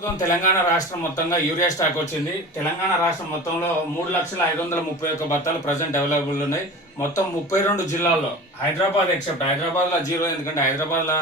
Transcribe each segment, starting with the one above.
ప్రస్తుతం తెలంగాణ రాష్ట్రం మొత్తంగా యూరియా స్టాక్ వచ్చింది. తెలంగాణ రాష్ట్రం మొత్తంలో 3,531,000 బత్తాలు ప్రజెంట్ అవైలబుల్ ఉన్నాయి. మొత్తం 32 జిల్లాల్లో, హైదరాబాద్ ఎక్సెప్ట్. హైదరాబాద్లో జీరో, ఎందుకంటే హైదరాబాద్లో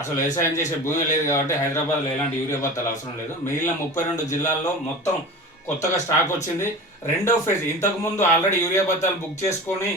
అసలు వ్యవసాయం చేసే భూమి లేదు కాబట్టి హైదరాబాద్లో ఎలాంటి యూరియా బత్తాలు అవసరం లేదు. మిగిలిన 32 జిల్లాల్లో మొత్తం కొత్తగా స్టాక్ వచ్చింది. రెండో ఫేజ్, ఇంతకుముందు ఆల్రెడీ యూరియా బత్తాలు బుక్ చేసుకొని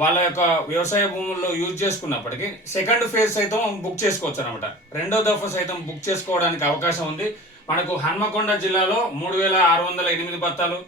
వాళ్ళ యొక్క వ్యవసాయ భూముల్లో యూజ్ చేసుకున్నప్పటికీ సెకండ్ ఫేజ్ సైతం బుక్ చేసుకోవచ్చు అనమాట. రెండో దఫా సైతం బుక్ చేసుకోవడానికి అవకాశం ఉంది. మనకు హన్మకొండ జిల్లాలో 3,608 బత్తాలు,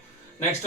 నెక్స్ట్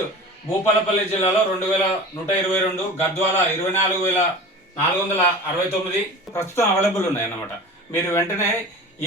భూపాలపల్లి జిల్లాలో 2,122, గద్వాల 24,469 ప్రస్తుతం అవైలబుల్ ఉన్నాయి అన్నమాట. మీరు వెంటనే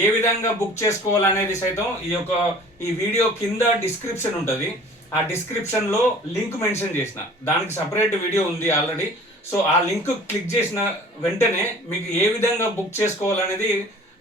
ఏ విధంగా బుక్ చేసుకోవాలనేది సైతం ఈ వీడియో కింద డిస్క్రిప్షన్ ఉంటుంది. ఆ డిస్క్రిప్షన్ లో లింక్ మెన్షన్ చేసిన, దానికి సపరేట్ వీడియో ఉంది ఆల్రెడీ. సో ఆ లింక్ క్లిక్ చేసిన వెంటనే మీకు ఏ విధంగా బుక్ చేసుకోవాలనేది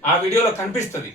ఆ వీడియోలో కనిపిస్తుంది.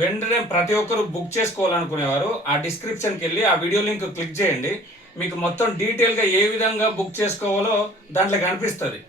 వెంటనే ప్రతి ఒక్కరు బుక్ చేసుకోవాలనుకునేవారు ఆ డిస్క్రిప్షన్కి వెళ్ళి ఆ వీడియో లింక్ క్లిక్ చేయండి. మీకు మొత్తం డీటెయిల్గా ఏ విధంగా బుక్ చేసుకోవాలో దాంట్లో కనిపిస్తుంది.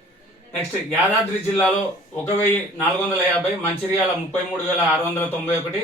నెక్స్ట్ యాదాద్రి జిల్లాలో 1,450, మంచిర్యాల 33,691,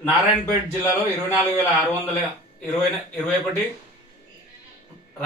నారాయణపేట జిల్లాలో 24,621,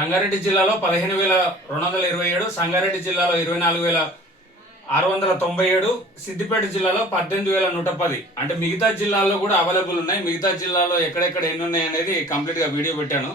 రంగారెడ్డి జిల్లాలో 15,227, సంగారెడ్డి జిల్లాలో 24,697, సిద్దిపేట జిల్లాలో 18,110. అంటే మిగతా జిల్లాల్లో కూడా అవైలబుల్ ఉన్నాయి. మిగతా జిల్లాలో ఎక్కడెక్కడ ఎన్ని ఉన్నాయి అనేది కంప్లీట్గా వీడియో పెట్టాను.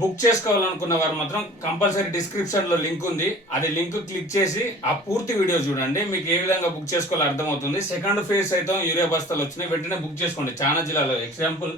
బుక్ చేసుకోవాలనుకున్న వారు మాత్రం కంపల్సరీ డిస్క్రిప్షన్లో లింక్ ఉంది, అది లింక్ క్లిక్ చేసి ఆ పూర్తి వీడియో చూడండి. మీకు ఏ విధంగా బుక్ చేసుకోవాలో అర్థమవుతుంది. సెకండ్ ఫేజ్ అయితే యూరియా బస్తాలు వచ్చినాయి, వెంటనే బుక్ చేసుకోండి. చాలా జిల్లాలో, ఎగ్జాంపుల్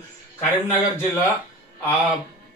కరీంనగర్ జిల్లా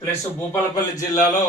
ప్లస్ భూపాలపల్లి జిల్లాలో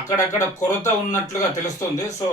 అక్కడక్కడ కొరత ఉన్నట్లుగా తెలుస్తుంది. సో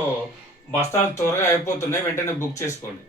బస్తాలు త్వరగా అయిపోతున్నాయి, వెంటనే బుక్ చేసుకోండి.